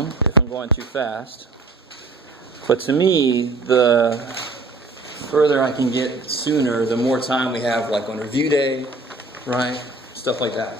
if I'm going too fast. But to me, the further I can get sooner, the more time we have, like on review day, right? Stuff like that.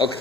Okay.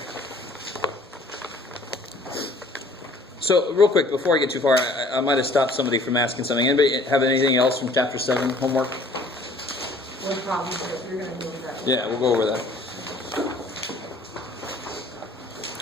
So, real quick, before I get too far, I might have stopped somebody from asking something. Anybody have anything else from Chapter 7 homework? One problem, so you're going to go over that. Yeah, we'll go over that.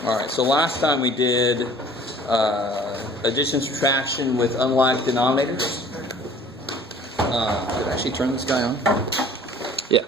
All right, so last time we did addition, subtraction with unlike denominators. Did I actually turn this guy on? Yeah.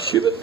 Shoot it.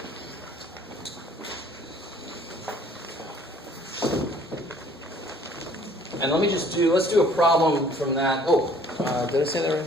And let's do a problem from that. Did I say that right?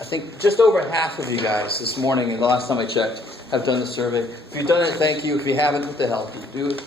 I think just over half of you guys this morning, and the last time I checked, have done the survey. If you've done it, thank you. If you haven't, what the hell? Do it.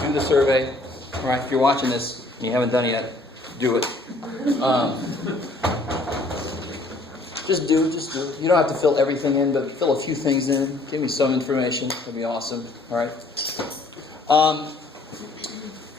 Do the survey. All right, if you're watching this and you haven't done it yet, do it. Just do it. You don't have to fill everything in, but fill a few things in. Give me some information. That'd be awesome. All right.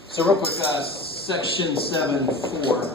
So real quick, section 7.4.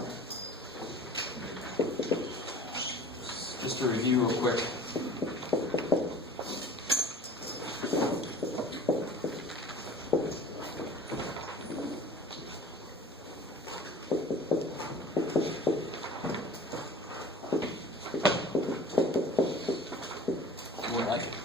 Just to review real quick.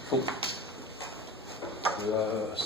Cool. Yes.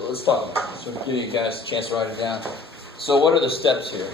Let's talk about it. So give you guys a chance to write it down. So what are the steps here?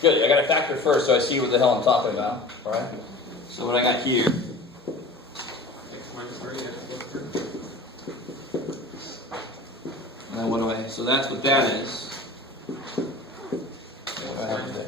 Good. I got to factor first so I see what the hell I'm talking about. All right. So what I got here. And then what do I? So that's what that is. What do I have today?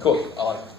Cool. I like it.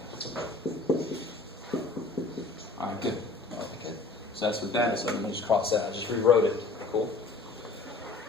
All right. Good. Okay. So that's what that is. So I'm going to just cross that. I just rewrote it. Cool.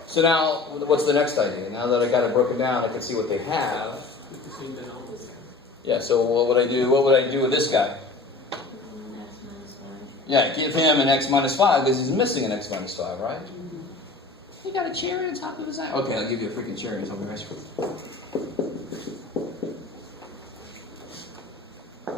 So now, what's the next idea? Now that I got it broken down, I can see what they have. Yeah. So what would I do? What would I do with this guy? Yeah. Give him an x minus 5 because he's missing an x minus 5, right? He got a cherry on top of his eye. Okay, I'll give you a freaking cherry on top of your ice cream.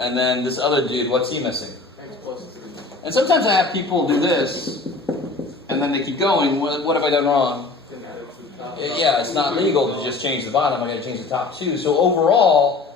And then this other dude, what's he missing? And sometimes I have people do this, and then they keep going. What have I done wrong? Yeah, it's not legal to just change the bottom. I got to change the top too. So overall,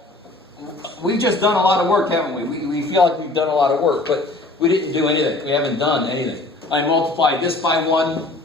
we've just done a lot of work, haven't we? We feel like we've done a lot of work, but we didn't do anything. We haven't done anything. I multiplied this by 1.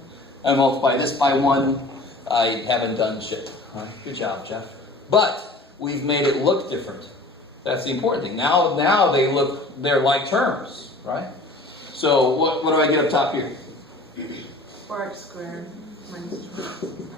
I multiply this by 1. I haven't done shit. All right, good job, Jeff. But we've made it look different. That's the important thing. Now they're like terms, right? So what do I get up top here? 4x squared minus 2.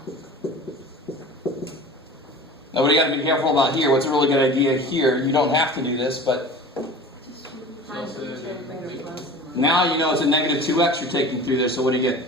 Now what do you got to be careful about here? What's a really good idea here? You don't have to do this, but now you know it's a negative 2x you're taking through there. So what do you get?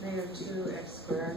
Negative 2x squared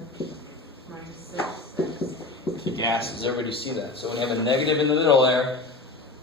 minus 6x. Kick ass. Does everybody see that? So when you have a negative in the middle there,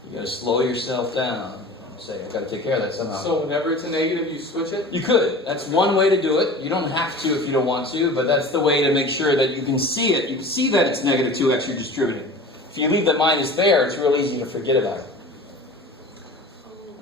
you got to slow yourself down. Say, I've got to take care of that somehow. So whenever it's a negative, you switch it? You could. That's one way to do it. You don't have to if you don't want to, but that's the way to make sure that you can see it. You can see that it's negative 2x you're distributing. If you leave the minus there, it's real easy to forget about it.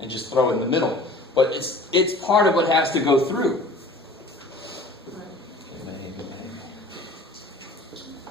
And just throw it in the middle. But it's part of what has to go through.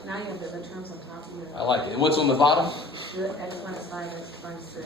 Now you have the other terms on top of it. I like it. And what's on the bottom? The x minus 5, x minus 6.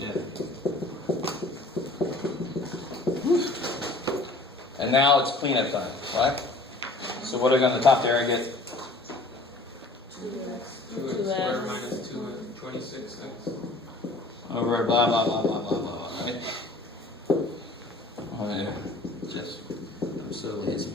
Yeah. And now it's cleanup time, right? So what do I got on the top there? I get 2x squared minus 26x. over blah, blah, blah, blah, blah, blah, right? Oh, yeah. Just, I'm so lazy.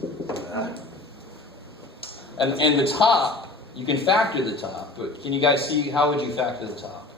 And the top, you can factor the top, but can you guys see, how would you factor the top?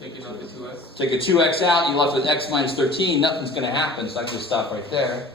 Taking out the 2x. Take the 2x out, you're left with x minus 13, nothing's going to happen, so I can just stop right there.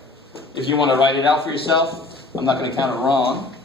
If you want to write it out for yourself, I'm not going to count it wrong.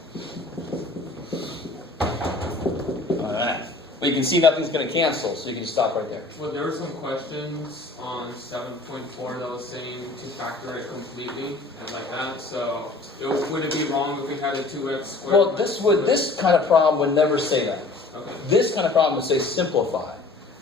All right. But you can see nothing's going to cancel, so you can just stop right there. Well, there were some questions on 7.4 that was saying to factor it completely and like that. So would it be wrong if we had a 2x squared? Well, this kind of problem would never say that. Okay. This kind of problem would say simplify.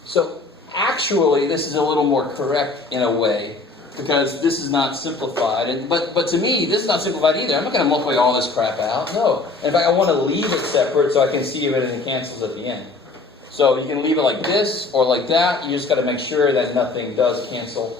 So actually, this is a little more correct in a way, because this is not simplified. But to me, this is not simplified either. I'm not going to multiply all this crap out. No. In fact, I want to leave it separate so I can see if anything cancels at the end. So you can leave it like this or like that. You just got to make sure that nothing does cancel.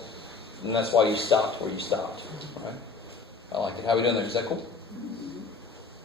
And that's why you stopped where you stopped. All right? I like it. How are we doing there? Is that cool?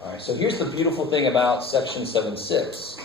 All right. So here's the beautiful thing about section 7.6.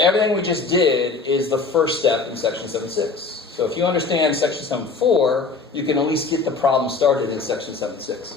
Everything we just did is the first step in section 7.6. So if you understand section 7.4, you can at least get the problem started in section 7.6.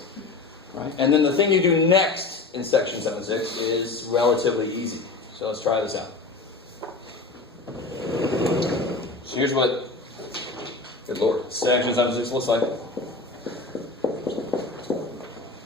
Right? And then the thing you do next in section 7.6 is relatively easy. So let's try this out. So here's what, good Lord, section 7.6 looks like.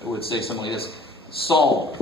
It would say something like this: solve,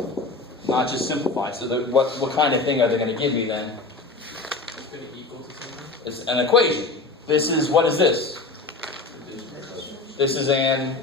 not just simplify. So what kind of thing are they going to give me then? It's going to equal to something? It's an equation. This is, what is this? This is an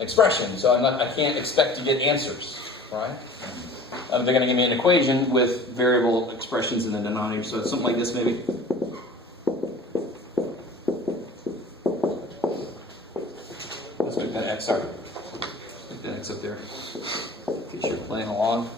expression. So I can't expect to get answers, right? They're going to give me an equation with variable expressions in the denominator. So it's something like this, maybe. Let's make that X. Sorry, make that X up there. In case you're playing along.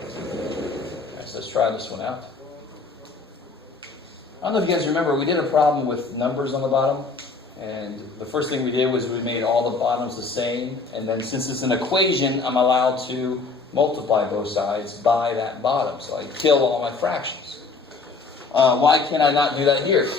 Alright, so let's try this one out. I don't know if you guys remember, we did a problem with numbers on the bottom. And the first thing we did was we made all the bottoms the same. And then since it's an equation, I'm allowed to multiply both sides by that bottom. So I kill all my fractions. Why can I not do that here?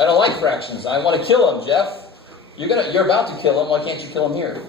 I don't like fractions. I want to kill them, Jeff. You're about to kill them. Why can't you kill them here?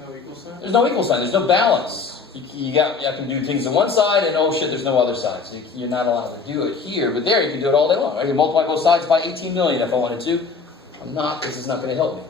No equal sign? There's no equal sign. There's no balance. You can do things on one side, and oh shit, there's no other side. So you're not allowed to do it here. But there, you can do it all day long. I can multiply both sides by 18 million if I wanted to. I'm not, because it's not going to help me.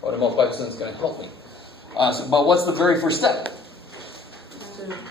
What I multiply by is going to help me. But what's the very first step?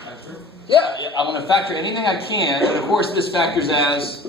Factor? Yeah, I'm going to factor anything I can, and of course this factors as...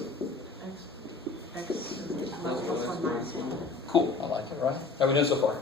Cool, I like it, right? How are we doing so far?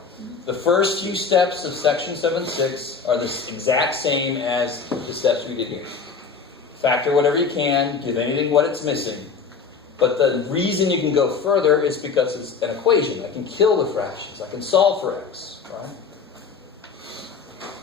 The first few steps of section 7.6 are the exact same as the steps we did here. Factor whatever you can, give anything what it's missing. But the reason you can go further is because it's an equation. I can kill the fractions. I can solve for x, right?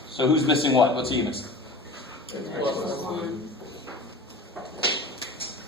So who's missing what? What's he missing? X plus 1.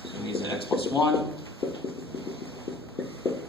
So he needs an x plus 1.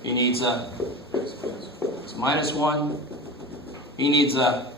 He needs a x minus 1. He needs a...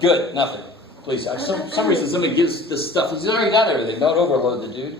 Good, nothing. Please. For some reason somebody gives this stuff. He's already got everything. Don't overload the dude.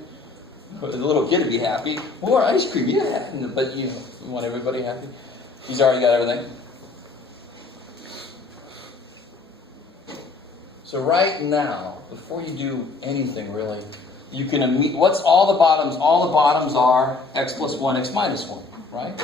The little kid to be happy. More ice cream, yeah. But you want everybody happy. He's already got everything. So right now, before you do anything really, you can what's all the bottoms? All the bottoms are x plus 1, x minus 1, right?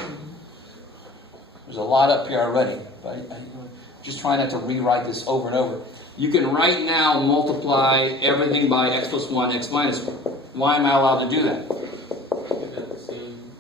There's a lot up here already, but I'm just trying not to rewrite this over and over. You can right now multiply everything by x plus 1, x minus 1. Why am I allowed to do that? You get the same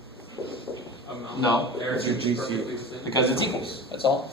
amount. No, It's your GC. because it's equals. That's all.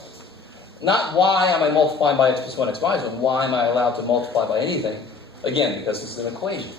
Not why am I multiplying by x plus 1, x minus 1. Why am I allowed to multiply by anything? Again, because it's an equation.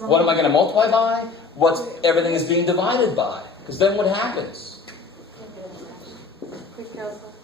What am I going to multiply by? What everything is being divided by. Because then what happens?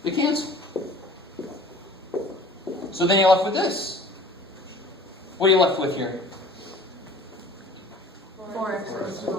They cancel. So then you're left with this. What are you left with here? 4x plus 1.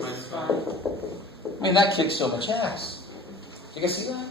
Minus 5. I mean, that kicks so much ass. Do you guys see that?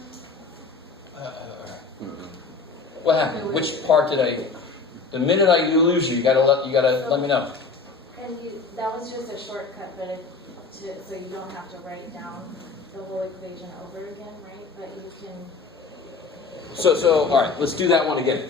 What happened? Which part did I... The minute you lose you gotta let me know. And that was just a shortcut, but so you don't have to write down the whole equation over again, right? But you can... So, all right, let's do that one again.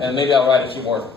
And maybe I'll write a few more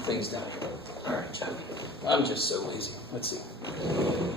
things down here. All right, Jeff. I'm just so lazy. Let's see.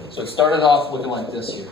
So it started off looking like this here.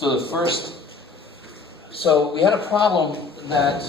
So so we had a problem that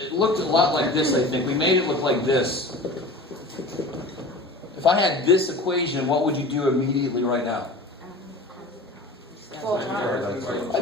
it looked a lot like this, I think. We made it look like this. If I had this equation, what would you do immediately right now? I'd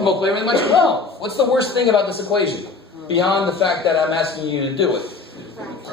multiply everything by 12. What's the worst thing about this equation? Beyond the fact that I'm asking you to do it.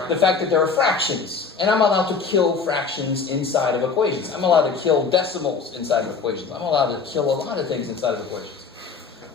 The fact that there are fractions. And I'm allowed to kill fractions inside of equations. I'm allowed to kill decimals inside of equations. I'm allowed to kill a lot of things inside of equations.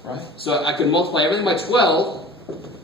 Right? So I can multiply everything by 12,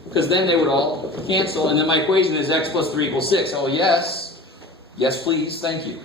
because then they would all cancel, and then my equation is x plus 3 equals 6. Oh, yes. Yes, please. Thank you.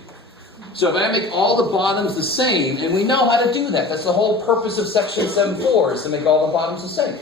So if I make all the bottoms the same, and we know how to do that. That's the whole purpose of section 7.4, is to make all the bottoms the same.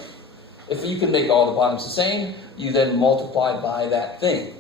If you can make all the bottoms the same, you then multiply by that thing.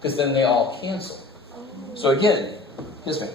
Because then they all cancel. So again, yes ma'am.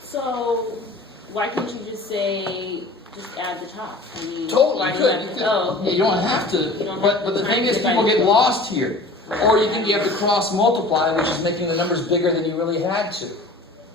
So why can't you just say, just add the top? I mean, Totally, why you do you could. have to, oh, okay. You don't have to. You don't have But to the thing times is, it by people get 12. lost here. Or you think you have to cross multiply, which is making the numbers bigger than you really had to.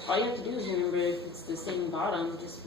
All you have to do is remember if it's the same bottom, just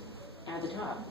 add the top,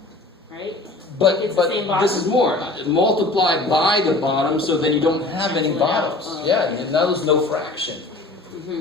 right? But It's the same bottom? this is more. Multiply by the bottom, so then you don't have any Cancel it out. bottoms. Oh. Yeah, now there's no fraction.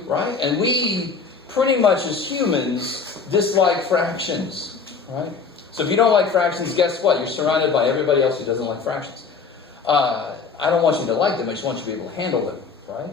Right? And we, pretty much as humans, dislike fractions. Right? So if you don't like fractions, guess what? You're surrounded by everybody else who doesn't like fractions. I don't want you to like them, I just want you to be able to handle them. Right?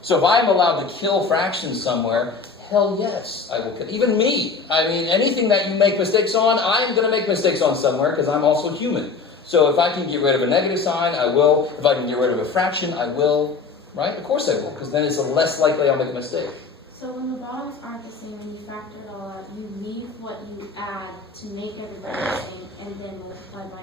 So if I'm allowed to kill fractions somewhere, hell yes, I will kill. Even me. I mean, anything that you make mistakes on, I'm going to make mistakes on somewhere because I'm also human. So if I can get rid of a negative sign, I will. If I can get rid of a fraction, I will. Right? Of course I will, because then it's less likely I'll make a mistake. So when the bottoms aren't the same and you factor it all out, you leave what you add to make everybody the same and then multiply by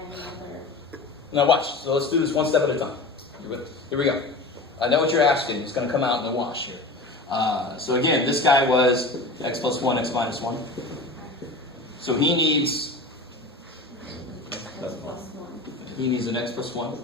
another. Now watch. So let's do this one step at a time. Here we go. I know what you're asking. It's going to come out in the wash here. So again, this guy was x plus 1, x minus 1. So he needs X plus 1. an x plus 1.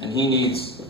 And he needs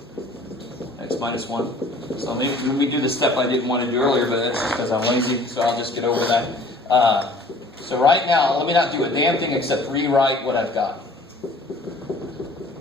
x minus 1. So maybe let me do the step I didn't want to do earlier, but that's just because I'm lazy, so I'll just get over that. So right now, let me not do a damn thing except rewrite what I've got.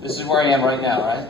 This is where I am right now, right?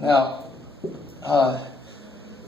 Now,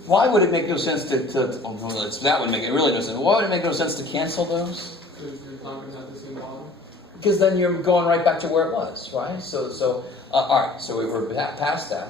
why would it make no sense that would make it really no sense. Why would it make no sense to cancel those? Because you're not going to have the same bottom. Because then you're going right back to where it was, right? So all right, so we were past that.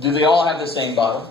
Do they all have the same bottom?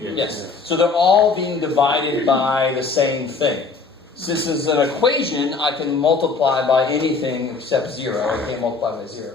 Yes. So they're all being divided by the same thing. Since it's an equation, I can multiply by anything except 0. I can't multiply by 0.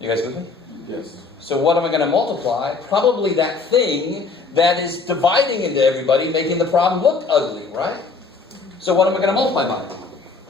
You guys with me? Yes. So what am I going to multiply? Probably that thing that is dividing into everybody, making the problem look ugly, right? So what am I going to multiply by?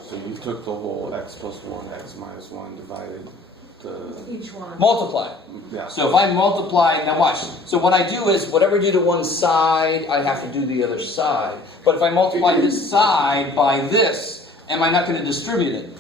So you took the whole x plus 1, x minus 1, divided the... Each one. Multiply. Yeah. So if I multiply, now watch. So what I do is, whatever I do to one side, I have to do the other side. But if I multiply this side by this, am I not going to distribute it?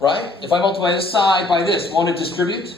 Right? If I multiply this side by this, won't it distribute?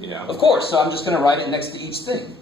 Yeah. Of course. So I'm just going to write it next to each thing.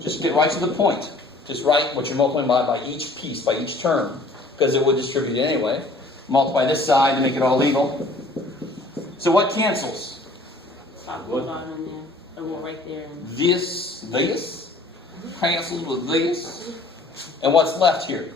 Just get right to the point. Just write what you're multiplying by each piece, by each term, because it would distribute anyway. Multiply this side to make it all equal. So what cancels? Top and bottom there. Or right there. This cancels with this. And what's left here?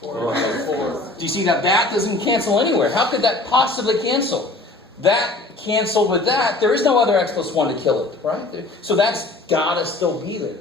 4. Do you see that doesn't cancel anywhere? How could that possibly cancel? That canceled with that. There is no other x plus 1 to kill it, right? So that's got to still be there.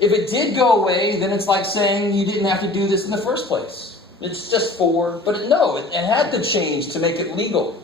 If it did go away, then it's like saying you didn't have to do this in the first place. It's just 4. But it had to change to make it legal.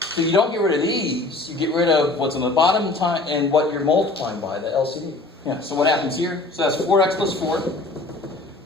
So you don't get rid of these. You get rid of what's on the bottom and what you're multiplying by, the LCD. Yeah. So what happens here? So that's 4x plus 4.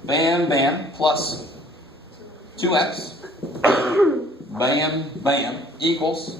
Bam, bam, plus 2x. Bam, bam, equals.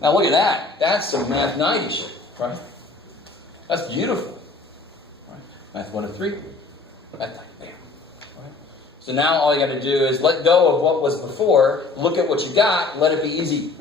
Now look at that. That's some math 90 shit, right? That's beautiful. Right? Math 1 to 3. Math 9, bam. Right? So now all you got to do is let go of what was before, look at what you got, let it be easy.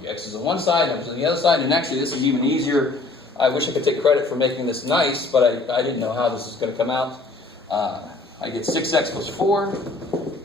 The x is on one side, numbers on the other side, and actually this is even easier. I wish I could take credit for making this nice, but I didn't know how this was going to come out. I get 6x plus 4,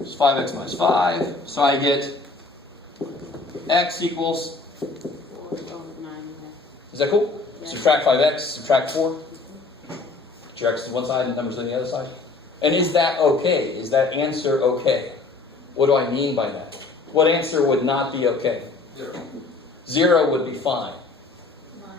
is 5x minus 5, so I get x equals, is that cool? Yeah. Subtract 5x, subtract 4. Put your x on one side and numbers on the other side. And is that okay? Is that answer okay? What do I mean by that? What answer would not be okay? 0. 0 would be fine.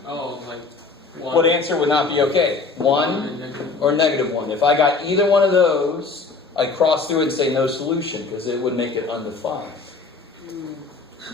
Oh, like 1. What answer would not be okay? 1 or negative 1. If I got either one of those, I'd cross through and say no solution because it would make it undefined.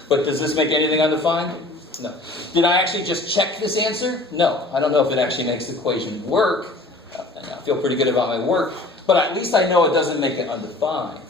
But does this make anything undefined? No. Did I actually just check this answer? No. I don't know if it actually makes the equation work. I feel pretty good about my work, but at least I know it doesn't make it undefined.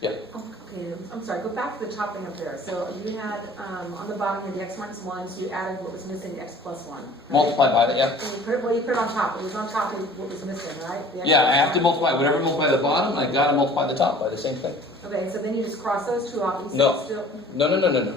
Yeah. Okay, I'm sorry, go back to the top thing up there. So you had, on the bottom, you had the x minus 1, so you added what was missing, the x plus 1. Right? Multiply by that, yeah. And you put it on top. It was on top of what was missing, right? The x Yeah, I plus have to 1. multiply whatever I multiply the bottom, I gotta multiply the top by the same thing. Okay, so then you just cross those two off. You said No. Still, No.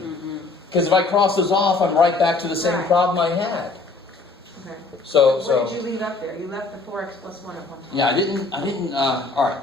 Because if I cross those off, I'm right back to the same Right. problem I had. okay. So, What did you leave up there? You left the 4x plus 1 up on top. yeah, I didn't, all right.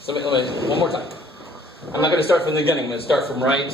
So let me, one more time. I'm not going to start from the beginning. I'm going to start from right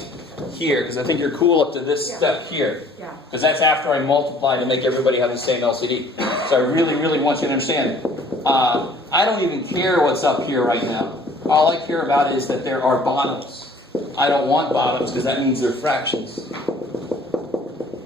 here, because I think you're cool up to this Yeah. step here. Yeah. Because that's after I multiply to make everybody have the same LCD. So I really, really want you to understand. I don't even care what's up here right now. All I care about is that there are bottoms. I don't want bottoms, because that means they're fractions.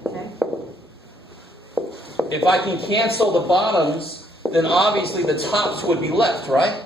Okay. If I can cancel the bottoms, then obviously the tops would be left, right?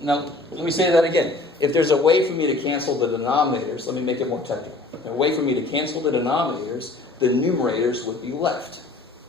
Now, let me say that again. If there's a way for me to cancel the denominators, let me make it more technical. A way for me to cancel the denominators, the numerators would be left,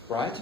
right?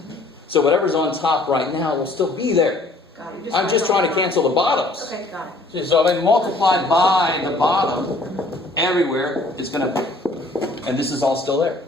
So whatever's on top right now will still be there. Got it. I'm just trying to cancel the bottoms. Okay, got it. So if I multiply by the bottom everywhere, it's going to, and this is all still there.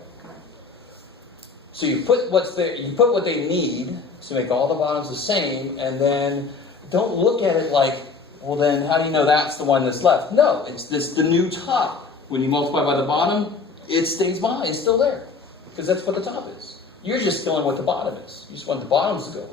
So you put what's there, you put what they need to make all the bottoms the same, and then don't look at it like, well then how do you know that's the one that's left? No, it's the new top. When you multiply by the bottom, it stays behind, it's still there. Because that's what the top is. You're just filling what the bottom is. You just want the bottoms to go.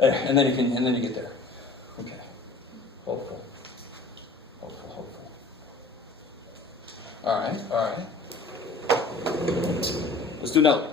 And then you get there. Okay. Hopeful. Alright. Let's do another.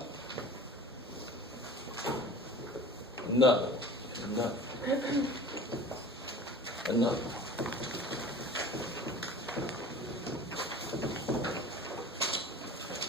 Another.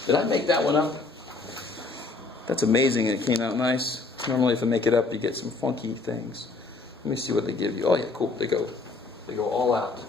Did I make that one up? That's amazing, and it came out nice. Normally if I make it up, you get some funky things. Let me see what they give you. Oh yeah, cool. They go all out.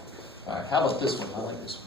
Alright, how about this one? I like this one.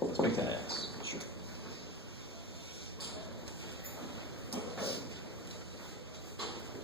Let's make that X. Sure.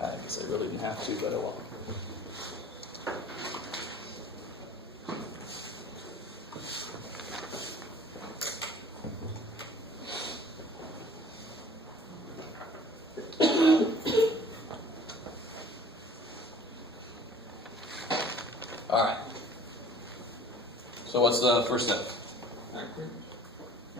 I guess I really didn't have to, but oh well. Alright. So what's the first step?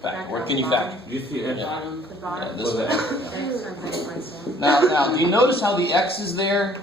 Back. Where can you factor? You see that? Bottom. The bottom. This way. X times x minus 1. Now, do you notice how the X's there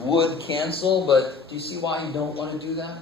would cancel, but do you see why you don't want to do that?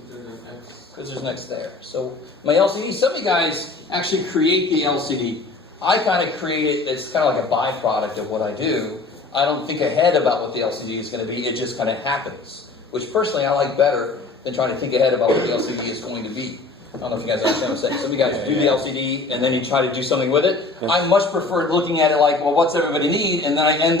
Because there's an X there. So my LCD, some of you guys actually create the LCD. I kind of create it, it's kind of like a byproduct of what I do. I don't think ahead about what the LCD is going to be, it just kind of happens. Which personally I like better than trying to think ahead about what the LCD is going to be. I don't know if you guys understand what I'm saying. Some of you guys do the LCD and then you try to do something with it. I much prefer looking at it like, well, what's everybody need? And then I end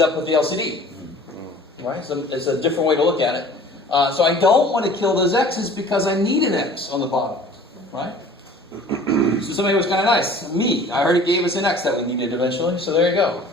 up with the LCD. Right? So it's a different way to look at it. So I don't want to kill those X's because I need an X on the bottom. Right? So somebody was kind of nice. Me. I already gave us an X that we needed eventually. So there you go.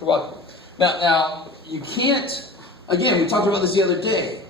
You're welcome. Now, you can't, again, we talked about this the other day.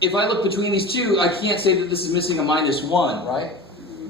If I look between these two, I can't say that this is missing a -1, right?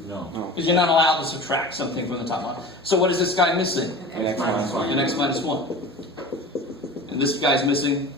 No. Because you're not allowed to subtract something from the top one. So what is this guy missing? An X minus 1. An X minus 1. And this guy's missing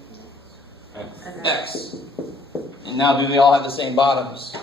And then- x. And now do they all have the same bottoms?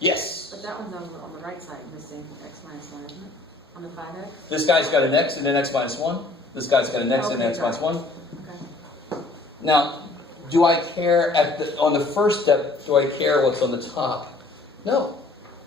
Yes. But that one's on the right side, missing x minus 1, isn't it? On the 5x? This guy's got an x and an x minus 1. This guy's got an x and an x minus 1. Okay. Now, do I care on the first step, do I care what's on the top? No,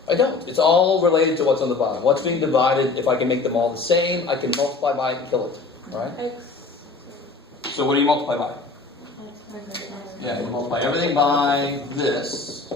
I don't. It's all related to what's on the bottom. What's being divided, if I can make them all the same, I can multiply by it and kill it. Right? So what do you multiply by? Yeah, you multiply everything by this.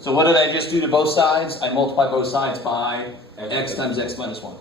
So what did I just do to both sides? I multiply both sides by x times x minus 1.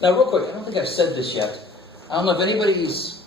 Now, real quick, I don't think I've said this yet. I don't know if anybody's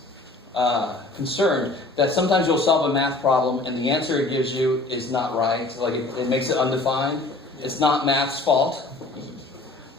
concerned that sometimes you'll solve a math problem and the answer it gives you is not right. Like it makes it undefined. It's not math's fault.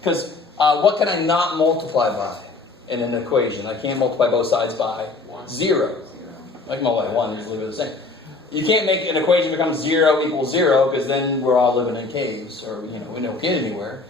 Because what can I not multiply by in an equation? I can't multiply both sides by 0. I can multiply 1 and just leave it the same. You can't make an equation become 0 equals 0 because then we're all living in caves or we don't get anywhere.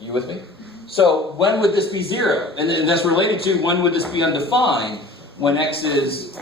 You with me? So when would this be 0? And that's related to when would this be undefined? When x is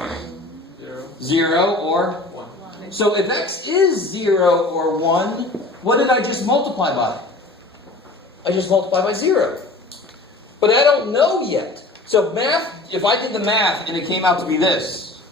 0 or 1. So if x is 0 or 1, what did I just multiply by? I just multiply by 0. But I don't know yet. So if I did the math and it came out to be this,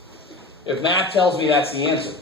if math tells me that's the answer,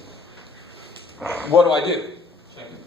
what do I do? Check it.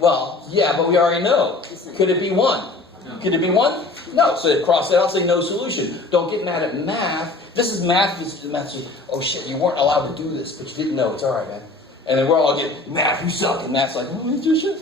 Well, yeah, but we already know. Could it be 1? No. Could it be 1? No. So cross it out, say no solution. Don't get mad at math. This is math. Math says, oh shit, you weren't allowed to do this, but you didn't know. It's all right, man. And then we're all getting, math, you suck. And math's like, shit.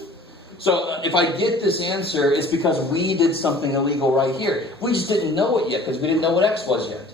So if I get this answer, it's because we did something illegal right here. We just didn't know it yet because we didn't know what x was yet.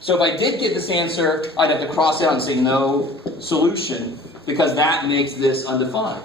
So if I did get this answer, I'd have to cross out and say no solution because that makes this undefined.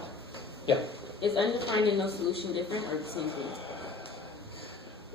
Yeah. Is undefined and no solution different or the same thing?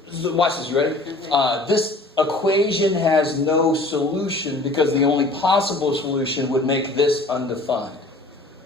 So watch this, you ready? Okay. This equation has no solution because the only possible solution would make this undefined.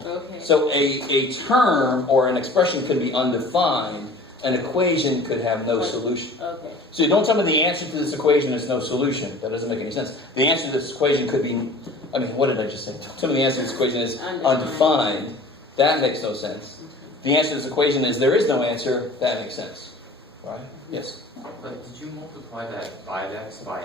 Okay. So a term or an expression can be undefined, an equation could have no solution. Okay. So don't tell me the answer to this equation is no solution. That doesn't make any sense. The answer to this equation could be, what did I just say? Don't tell me the answer to this equation is undefined. That makes no sense. The answer to this equation is there is no answer. That makes sense. Right? Yes? But did you multiply that 5x by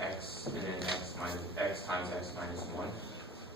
x and then x times x minus 1? Is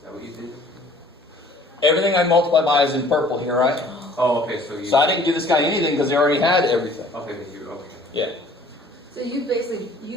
that what you did? Everything I multiply by is in purple here, right? Oh, okay, so you... So I didn't give this guy anything because they already had everything. Okay, but you... Okay. Yeah. So you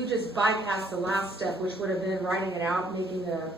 just bypassed the last step, which would have been writing it out, making the,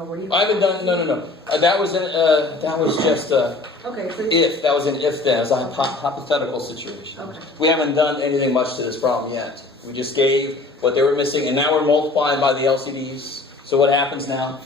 where you... I haven't done, no. That was just Okay, so... if. That was an if then. It was a hypothetical situation. Okay. We haven't done anything much to this problem yet. We just gave what they were missing, and now we're multiplying by the LCDs. So what happens now?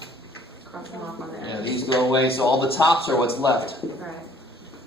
Cross them off on there. Yeah, these go away, so all the tops are what's left. Right.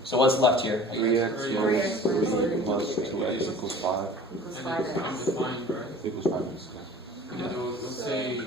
So what's left here? 3x 3x plus 2x equals 5 Equals And 5x. it's undefined, right? equals 5x. And then we'll say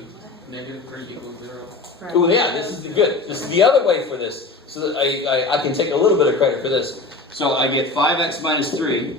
-3 equals 0. Right. Oh yeah, this is good. This is the other way for this. So that I can take a little bit of credit for this. So I get 5x minus 3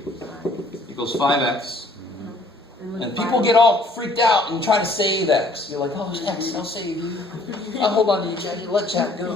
equals 5x. And people get all freaked out and try to save x. You're like, oh, it's x, I'll save you. I'll hold on to you, Jack. Let Jack go.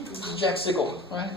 This is Jack Sickle, right?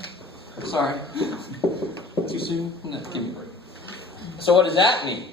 Sorry. Too soon? No, give me a break. So what does that mean?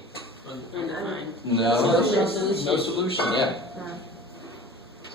Undefined. No. Solution. No solution, yeah. Right.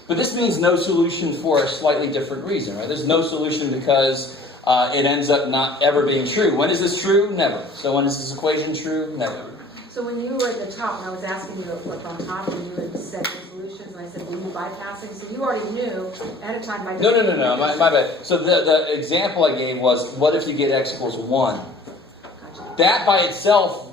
But this means no solution for a slightly different reason, right? There's no solution because it ends up not ever being true. When is this true? Never. So when is this equation true? Never. So when you were at the top, and I was asking you to flip on top, and you had said your solutions, and I said, were you bypassing? So you already knew ahead of time by... No. My bad. So the example I gave was, what if you get x equals 1? Gotcha. That by itself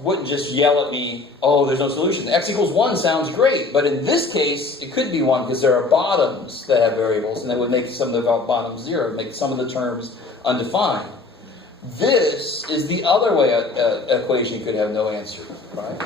wouldn't just yell at me, oh, there's no solution. X equals 1 sounds great, but in this case, it could be 1 because there are bottoms that have variables, and that would make some of the bottoms 0, make some of the terms undefined. This is the other way an equation could have no answer, right?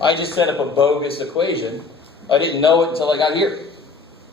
I just set up a bogus equation. I didn't know it until I got here.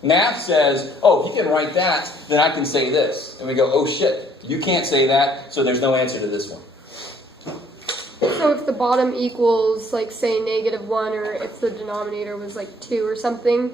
Math says, oh, if you can write that, then I can say this. And we go, oh shit, you can't say that, so there's no answer to this one. So if the bottom equals, like, say, -1, or if the denominator was, like, 2 or something,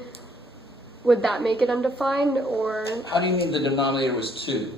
would that make it undefined, or... How do you mean the denominator was 2?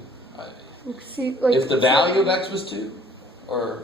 See, like, If the value of x was 2? Or...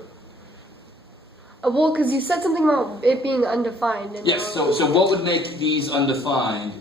Well, because you said something about it being undefined. And Yes, so what would make these undefined?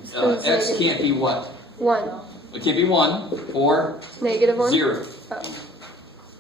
X can't be what? 1. It can't be 1 or -1? 0. Oh.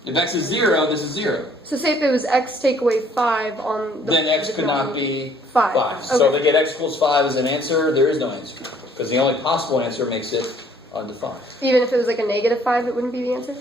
If x is 0, this is 0. So say if it was x take away 5 on the... Then x the could not denominator. be 5. 5. So if I get x equals 5 as an answer, there is no answer. Because the only possible answer makes it undefined. Even if it was like a -5, it wouldn't be the answer?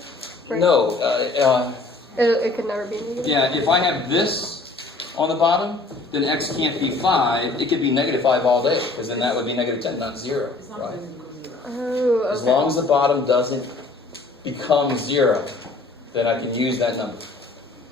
Right? No. It could never be negative? Yeah, if I have this on the bottom, then x can't be 5. It could be -5 all day. Because then that would be -10, not 0. Right? Oh, okay. As long as the bottom doesn't become 0, then I can use that number.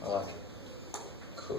I like it. Cool.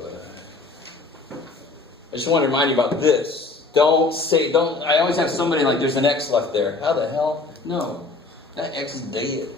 I just want to remind you about this. I always have somebody like, there's an X left there. How the hell? No. That X is dead.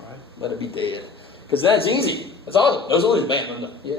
Right? Let it be dead. Because that's easy. That's awesome. Those are man. Yeah.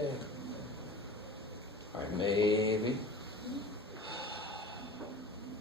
Alright, maybe.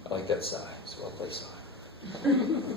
I like that sigh. It's a well played sigh.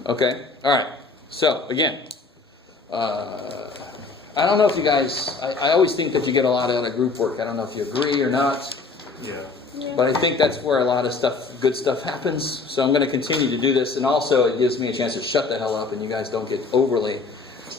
Okay. Alright. So, again. I don't know if you guys, I always think that you get a lot out of group work. I don't know if you agree or not. Yeah. But I think that's where a lot of good stuff happens. So I'm going to continue to do this. And also it gives me a chance to shut the hell up and you guys don't get overly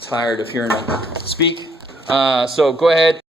tired of hearing me speak. So go ahead.